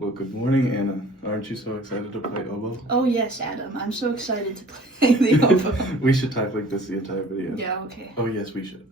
Well, good morning, Anna. Aren't you so excited to play oboe? Oh yes, Adam. I'm so excited to play the oboe. We should type like this the entire video. Yeah, okay. Oh yes, we should.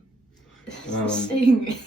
Sing.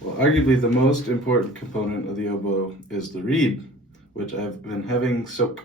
Well, arguably the most important component of the oboe is the reed, which I've been having soak.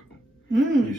You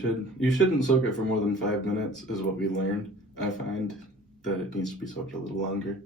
shouldn't soak it for more than 5 minutes, is what we learned. I find that it needs to be soaked a little longer,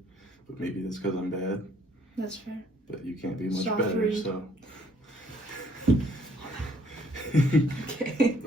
but maybe that's because I'm bad. That's fair. But you can't be much Soft better, reed. so. Okay.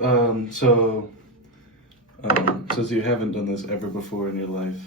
Since you haven't done this ever before in your life,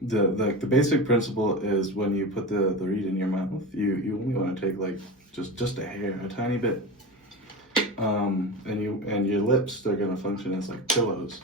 the basic principle is when you put the reed in your mouth, you only want to take like just a hair, a tiny bit, and your lips, they're gonna function as like pillows,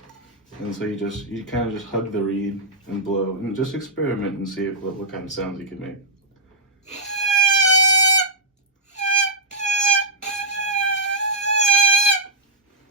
and so you kind of just hug the reed and blow and just experiment and see what kind of sounds you can make.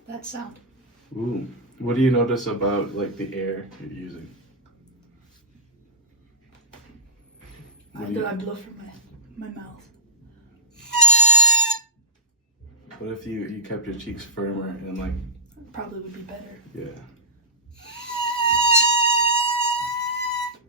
That sound. Ooh, what do you notice about like the air you're using? I blow from my mouth. What if you kept your cheeks firmer and like? Probably would be better. Yeah.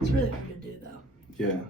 It's really hard to do though. Yeah.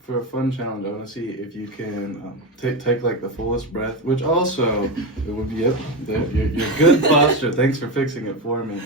For a fun challenge, I want to see if you can take like the fullest breath, which also it would be your good posture. Thanks for fixing it for me,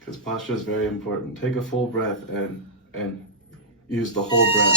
because posture is very important. Take a full breath and use the whole breath.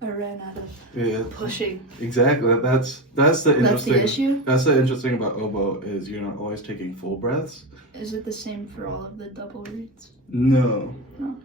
I ran out of pushing. Exactly. That's the interesting. That's the issue? That's the interesting about oboe is you're not always taking full breaths. Is it the same for all of the double reeds? No. No.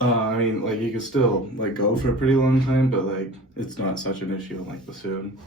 I mean, like you can still like go for a pretty long time, but like it's not such an issue on like bassoon.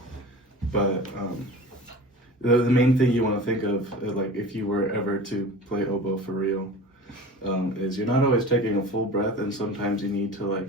But the main thing you want to think of, like if you were ever to play oboe for real, is you're not always taking a full breath, and sometimes you need to like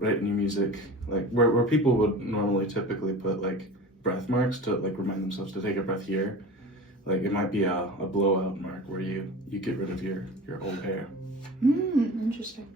write in your music, like where people would normally typically put like breath marks to like remind themselves to take a breath here. Like it might be a blowout mark where you get rid of your old air. Interesting.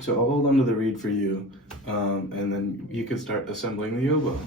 So I'll hold onto the reed for you, and then you can start assembling the oboe.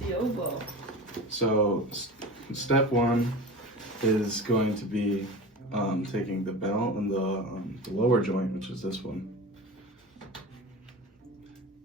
The oboe. So step one is going to be taking the bell and the lower joint, which is this one.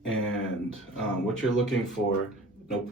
And what you're looking for, nope.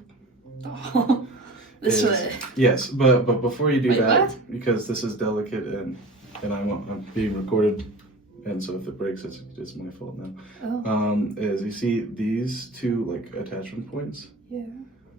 Oh, this way. Yes, but before you do Wait, that, what? because this is delicate and I'm being recorded, and so if it breaks, it's my fault now. Oh. Is you see these two like attachment points? Yeah.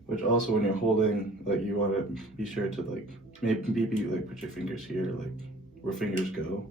Which also when you're holding, like you want to be sure to like maybe like put your fingers here, like where fingers go,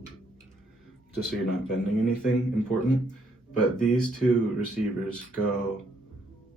just so you're not bending anything important. But these two receivers go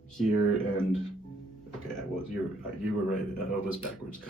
here and okay, you were right. I was backwards.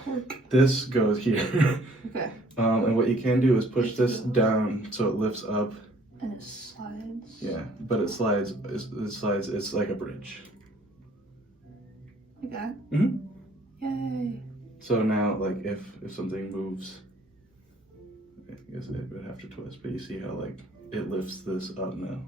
This goes here. Okay. And what you can do is push this down so it lifts up. And it slides. Yeah, but it slides. It slides. It's like a bridge. Like that? Mhm. Yay. So now, like, if something moves, I guess it would have to twist, but you see how, like, it lifts this up now.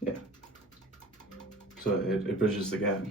Yeah. So it bridges the gap.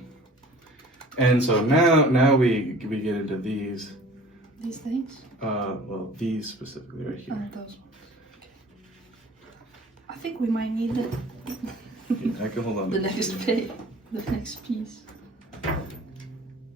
And so now we get into these. These things? Well, these specifically right here. Oh, those ones. Okay. I think we might need it. I can hold on. The next page. The next piece.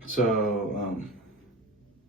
So,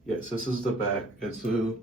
yes, this is the back. And so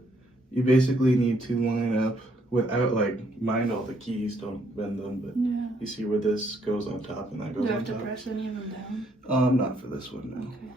you basically need to line up without, like, mind all the keys, don't bend them, but Yeah. you see where this goes on top and that goes Do I on have to top? press any of them down? Not for this one, no. Okay.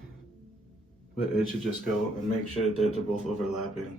But it should just go and make sure that they're both overlapping.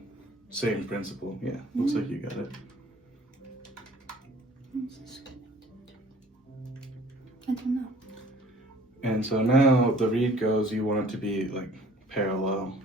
Same principle, yeah. Looks like you got it. What's this connected to? I don't know. And so now the reed goes, you want it to be like parallel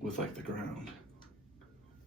with like the ground.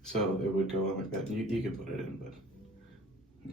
So it would go on like that. You could put it in, but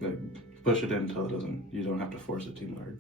like, push it in until it doesn't. You don't have to force it too hard.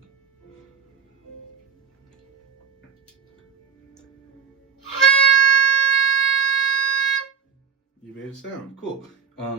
You made a sound. Cool.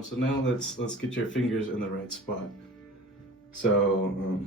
So now let's get your fingers in the right spot. So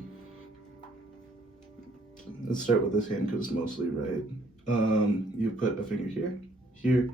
let's start with this hand because it's mostly right. You put a finger here, here,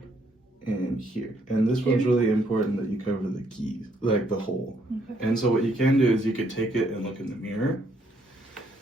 and here. And this one's really important that you cover the keys, like the hole. Okay. And so what you can do is you could take it and look in the mirror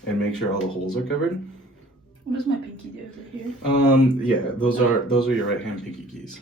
and make sure all the holes are covered. What does my pinky do? Is it here? Yeah, those are your right hand pinky keys.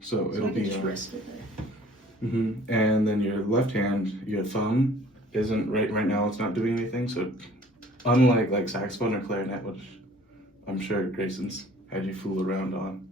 So it'll be just rest it there. And then your left hand, your thumb isn't right now. It's not doing anything. So unlike like saxophone or clarinet, which I'm sure Grayson's had you fool around on,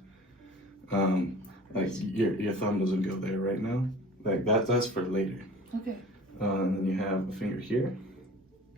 like your thumb doesn't go there right now. Like that's for later. Okay. And then you have a finger here,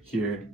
here,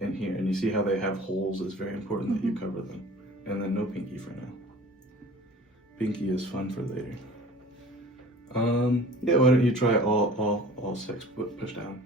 and here. And you see how they have holes? It's very important that you cover them. And then no pinky for now. Pinky is fun for later. Yeah, why don't you try all six? Push down.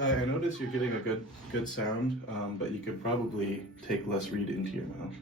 I notice you're getting a good sound, but you could probably take less reed into your mouth.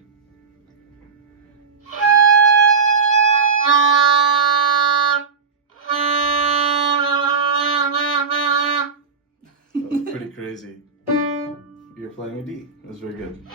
That's pretty crazy. You're playing a D. That's very good.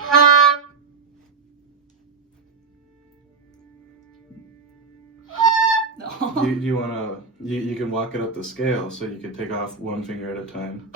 No. You wanna you can walk it up the scale, so you can take off one finger at a time.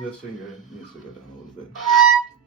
This finger needs to go down a little bit.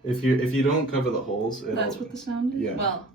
If you don't cover the holes, that's what the sound is? Yeah. Well.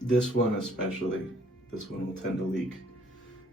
This one especially, this one will tend to leak.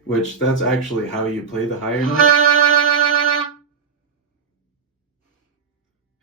Which that's actually how you play the higher note.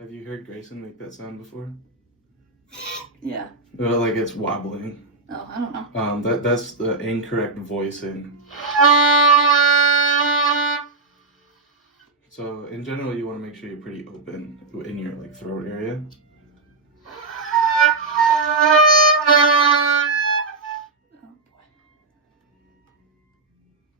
Have you heard Grayson make that sound before? Yeah. Well, like it's wobbling. Oh, I don't know. That's the incorrect voicing. So in general, you want to make sure you're pretty open in your like throat area.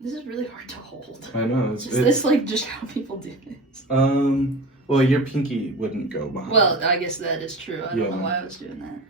This is really hard to hold. I know. Is this like just how people do this? Well, your pinky wouldn't go behind. Well, I guess that is true. I don't know why I was doing that.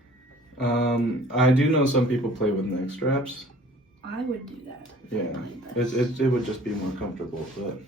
I do know some people play with neck straps. I would do that. Yeah, it would just be more comfortable, but.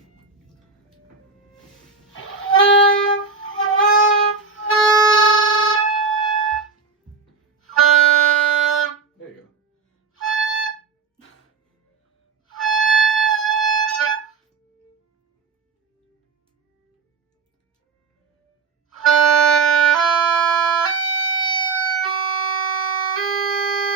There you go.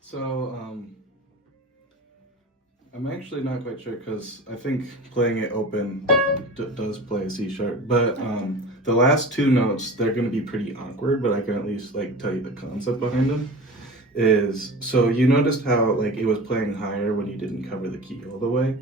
So, I'm actually not quite sure because I think playing it open does play a C sharp, but the last two notes, they're going to be pretty awkward, but I can at least like tell you the concept behind them. So you noticed how like it was playing higher when you didn't cover the key all the way?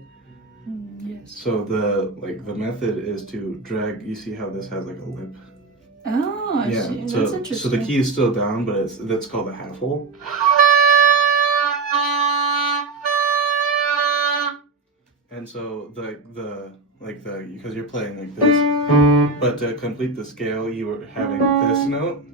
Yes. So the method is to drag, you see how this has like a lip? Oh, I see. So, that's interesting. So the key is still down, but that's called a half hole. And so because you're playing like this, but to complete the scale, you were having this note,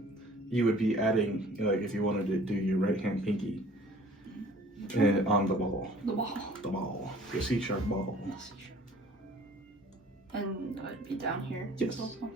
you would be adding, like if you wanted to do your right hand pinky on the ball. The ball. The ball. Your C sharp ball. Yes, sure. And I'd be down here. Yes. Also.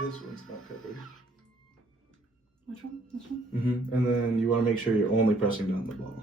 This one's not covered. Which one? This one? Mm-hmm. And then you want to make sure you're only pressing down the ball.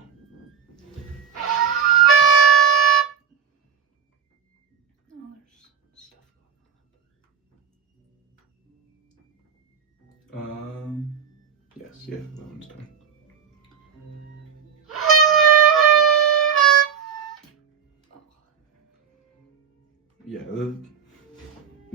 Oh, there's stuff Yes. Yeah, that one's done. Yeah,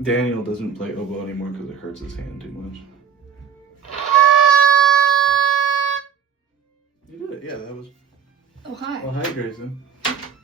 Daniel doesn't play oboe anymore because it hurts his hand too much. You did it, yeah, that was... Oh, hi. Oh, hi, Grayson.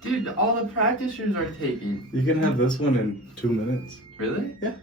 Dude, all the practice shoes are taken. You can have this one in 2 minutes. Really? Yeah.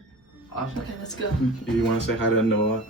Awesome. Okay, let's go. You want to say hi to Noah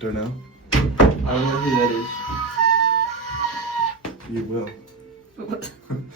Darnell? I don't know who that You will.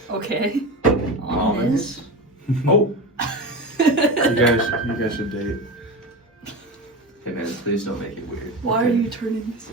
Okay. is. Ominous. Oh! You guys should date. Hey man, please don't make it weird. Why are you turning this?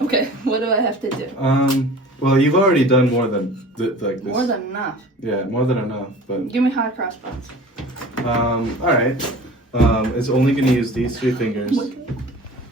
Okay, what do I have to do? Well, you've already done more than like this. More than enough. Yeah, more than enough. But Give me high cross buns. all right. It's only gonna use these 3 fingers.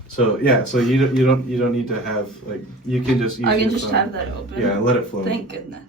So yeah, so you don't need to have like you can just use I can your just thumb. have that open. Yeah, let it flow. Thank goodness.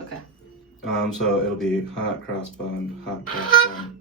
Okay. So it'll be hot cross bun, hot cross bun.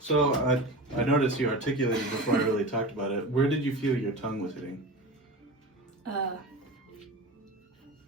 So I noticed you articulated before I really talked about it. Where did you feel your tongue was hitting?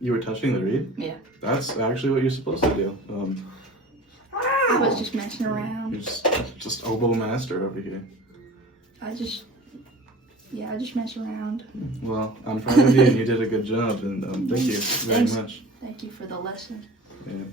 You were touching the reed? Yeah. That's actually what you're supposed to do. I was just messing You're around. just oboe master over here. I just mess around. Well, I'm proud of you and you did a good job and thank you very Thanks. much. Thank you for the lesson. Yeah.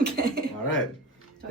Okay. All right.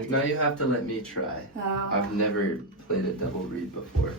Now you have to let me try. I've never played a double reed before.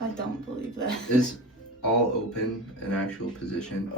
I don't believe that. Is all open an actual position?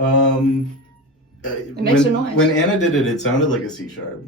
It makes a noise. When Anna did it, it sounded like a C sharp.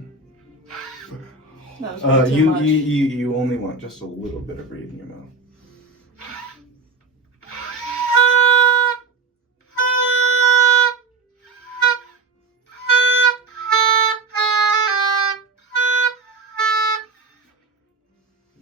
That was way too You much. you only want just a little bit of reed in your mouth.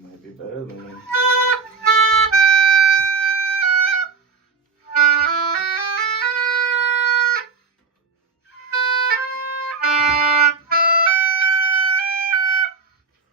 Might be better than that.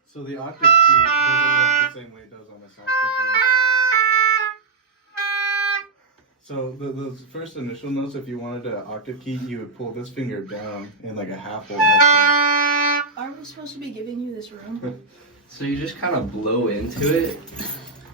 So the octave key doesn't work the same way it does on a saxophone. So the first initial notes, if you wanted an octave key, you would pull this finger down in like a half full action. Are we supposed to be giving you this room? So you just kind of blow into it?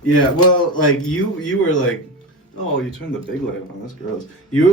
Yeah, well, like you were like, oh, you turned the big light on. That's gross. You